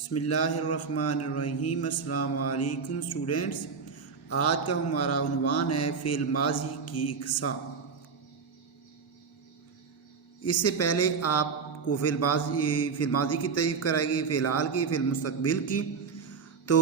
बिस्मिल्लाहिर्रहमानिर्रहीम। अस्सलाम वालेकुम स्टूडेंट्स। आज का हमारा उन्वान है फ़िल माज़ी की इक़साम। इससे पहले आपको फ़िल माज़ी की तारीफ़ कराएगी, फ़िल हाल की, फ़िल मुस्तक़बिल की। तो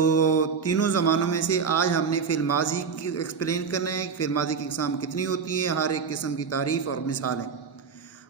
तीनों ज़मानों में से आज हमने फ़िल माज़ी की एक्सप्लेन करना है। फ़िल माज़ी की इक़साम कितनी होती हैं, हर एक किस्म की तारीफ़ और मिसालें।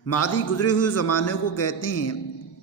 मादी गुज़रे हुए ज़माने को कहते हैं।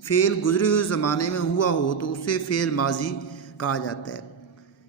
फ़ेल गुज़रे हुए ज़माने में हुआ हो तो उसे फ़ेल माज़ी कहा जाता है।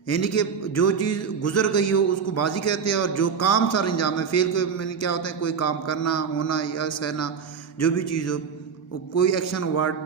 यानी कि जो चीज़ गुज़र गई हो उसको माज़ी कहते हैं, और जो काम सर अंजाम है, फ़ेल के मैंने क्या होता है, कोई काम करना, होना या सहना, जो भी चीज़ हो, कोई एक्शन वर्ड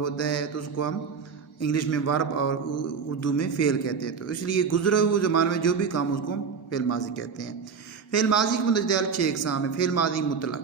होता है तो उसको हम इंग्लिश में वर्ब और उर्दू में फ़ेल कहते हैं। तो इसलिए गुज़रे हुए ज़माने में जो भी काम उसको फ़ेल माज़ी कहते हैं। फ़ेल माज़ी की मुतअद्दिद 6 इक़साम है। फ़ेल माज़ी मुतलक।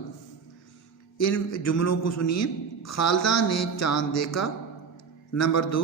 इन जुमलों को सुनिए। खालदा ने चांद देखा। नंबर 2,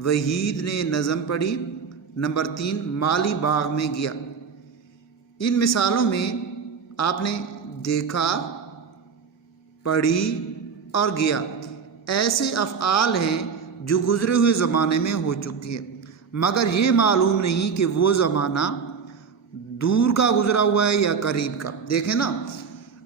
वहीद ने नज़म पढ़ी। नंबर 3, माली बाग में गया। इन मिसालों में आपने देखा, पढ़ी और गया ऐसे अफ़आल हैं जो गुज़रे हुए ज़माने में हो चुकी है, मगर ये मालूम नहीं कि वो ज़माना दूर का गुज़रा हुआ है या करीब का। देखें ना,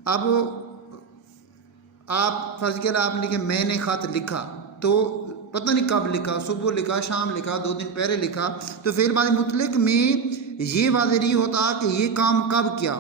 अब आप फर्ज के आपने लिखे मैंने ख़त लिखा, तो पता नहीं कब लिखा, सुबह लिखा, शाम लिखा, 2 दिन पहले लिखा। तो फ़ेल माज़ी मुतलक में ये वाज़ेह नहीं होता कि ये काम कब किया।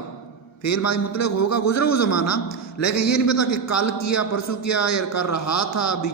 फ़ेल माज़ी मुतलक होगा गुज़रा हुआ ज़माना, लेकिन ये नहीं पता कि कल किया, परसों किया या कर रहा था, अभी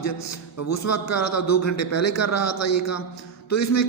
उस वक्त कर रहा था, 2 घंटे पहले कर रहा था ये काम। तो इसमें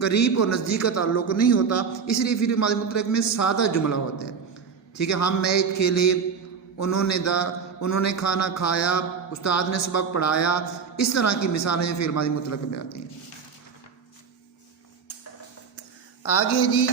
करीब और नज़दीक का ताल्लुक़ नहीं होता, इसलिए फ़ेल माज़ी मुतलक में सादा जुमला होता है। ठीक है, हम मैच खेले, उन्होंने खाना खाया, उस्ताद ने सबक पढ़ाया, इस तरह की मिसालें फ़ेल माज़ी मुतलक में आती हैं। आगे जी,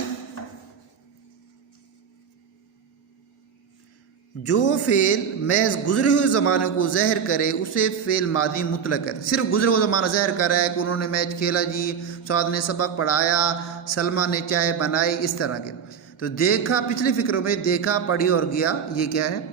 जो फ़ेल महज़ गुज़रे हुए ज़माने को ज़ाहिर करे उसे फ़ेल माज़ी मुतलक कहते हैं। सिर्फ गुज़रे हुए ज़माना ज़ाहिर कर रहा है कि उन्होंने मैच खेला जी, उस्ताद ने सबक पढ़ाया, सलमा ने चाय बनाई, इस तरह के। तो देखा, पिछली फ़िक्रों में देखा, पढ़ी और गया, ये क्या है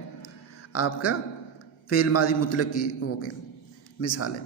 आपका फ़ेल माज़ी मुतलक की हो गई मिसाल है।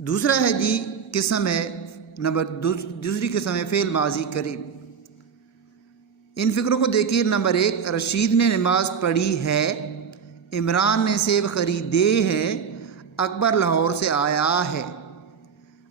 दूसरा है जी किस्म है दूसरी किस्म है फ़ेल माज़ी करीब। इन फ़िक्रों को देखिए। नंबर 1, रशीद ने नमाज पढ़ी है, इमरान ने सेब ख़रीदे हैं, अकबर लाहौर से आया है।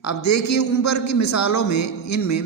अब देखिए उम्र की मिसालों में इनमें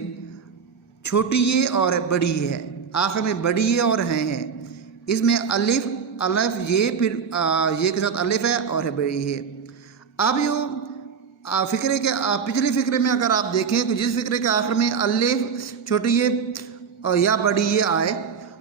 छोटी ये और बड़ी है, आखिर में बड़ी ये और हैं। इसमें अलिफ ये, फिर ये के साथ अलिफ है और है बड़ी है। अब यो फ़िक्रे के पिछली फ़िक्रे में अगर आप देखें तो जिस फ़िक्रे के आखिर में अलिफ छोटी ये या बड़ी ये आए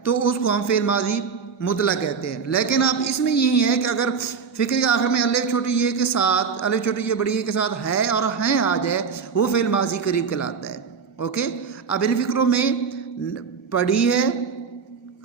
तो उसको हम फ़ेल माज़ी मुतलक कहते हैं। लेकिन अब इसमें यही है कि अगर फ़िक्रे के आखिर में अलिफ छोटी ये के साथ, अलिफ छोटी ये बड़ी ये के साथ है और हैं आ जाए, वो फ़ेल माज़ी करीब कहलाता है। ओके, अब इन फ़िक्रों में पढ़ी है,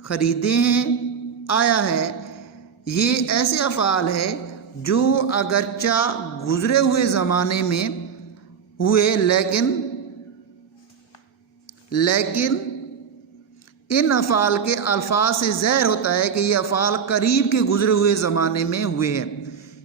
ख़रीदे हैं, आया है, ये ऐसे अफ़आल है जो अगरचा गुज़रे हुए ज़माने में हुए, लेकिन इन अफ़आल के अल्फाज से ज़ाहिर होता है कि ये अफ़आल करीब के गुज़रे हुए ज़माने में हुए हैं।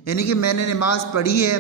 यानी कि मैंने नमाज पढ़ी है,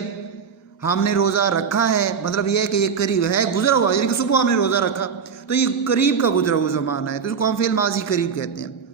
हमने रोज़ा रखा है, मतलब ये है कि ये करीब है, गुज़रा हुआ, यानी कि सुबह हमने रोज़ा रखा तो ये करीब का गुज़रा हुआ ज़माना है, तो इसको हम फ़ेल माज़ी करीब कहते हैं।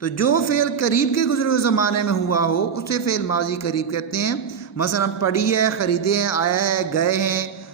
तो जो फ़ेल करीब के गुज़रे हुए ज़माने में हुआ हो उसे फ़ेल माज़ी करीब कहते हैं। मसलन पढ़ी है, ख़रीदे हैं, आया है, गए हैं,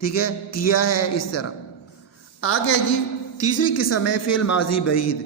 ठीक है, किया है, इस तरह। आगे जी तीसरी किस्म है फ़ेल माज़ी बईद।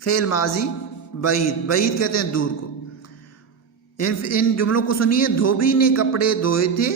फ़ेल माज़ी बईद कहते हैं दूर को। इन जुमलों को सुनिए। धोबी ने कपड़े धोए थे,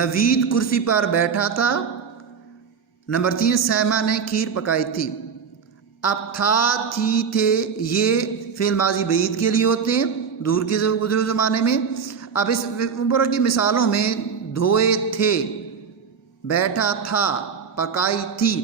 नवीद कुर्सी पर बैठा था। नंबर 3, सैमा ने खीर पकाई थी। अब था, थी, थे, ये फ़ेल माज़ी बईद के लिए होते हैं, दूर के गुज़रे ज़माने में। अब इस ऊपर की मिसालों में धोए थे, बैठा था, पकाई थी,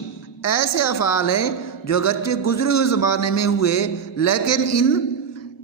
ऐसे अफ़आल हैं जो अगरचे गुज़रे हुए ज़माने में हुए, लेकिन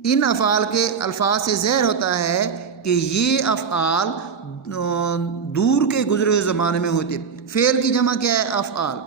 इन अफ़आल के अल्फाज से ज़ाहिर होता है कि ये अफ़आल दूर के गुज़रे हुए ज़माने में होते। फ़ेल की जमा क्या है? अफ़आल।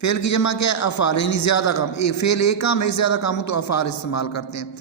फ़ेल की जमा क्या है? अफ़आल, यानी ज़्यादा काम। फ़ेल एक काम है, ज़्यादा काम हो तो अफ़आल इस्तेमाल करते हैं।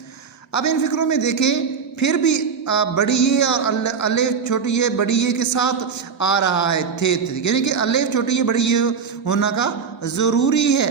अब इन फ़िक्रों में देखें फिर भी बड़ी ये और अलिफ छोटी ये बड़ी ये के साथ आ रहा है थे, यानी कि अलिफ छोटी ये बड़ी ये होना का ज़रूरी है।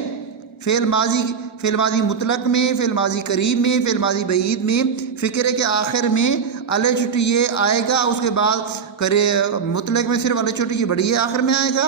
फ़ेल माजी मुतलक में, फ़ेल माजी करीब में, फ़ेल माजी बईद में फ़िक्र के आखिर में अलिफ छोटी ये आएगा, उसके बाद मुतलक में सिर्फ अलिफ छोटी ये बड़ी ये आखिर में आएगा,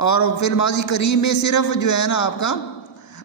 और फ़ेल माजी करीब में सिर्फ जो है ना आपका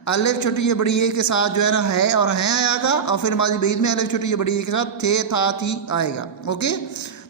अलिफ छोटी ये बड़ी ये के साथ जो है ना है और हैं आएगा, और फिर माजी बईद में अलिफ छोटी ये बड़ी ये के साथ थे था थी आएगा। ओके,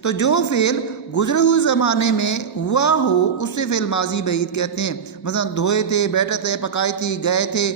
तो जो फ़ेल गुजरे हुए ज़माने में हुआ हो उससे फ़ेल माजी बईद कहते हैं। मतलब धोए थे, बैठे थे, पकाई थी, गए थे,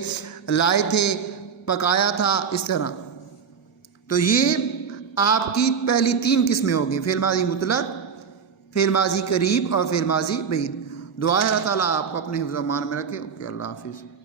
लाए थे, पकाया था, इस तरह। तो ये आपकी पहली 3 किस्में होगी, फ़ेल माजी मुतलक, फ़ेल माजी करीब और फ़ेल माजी बईद। दुआ है अल्लाह ताला आपको अपने हिफ्ज़-ओ-अमान में रखे। ओके, अल्लाह हाफिज़।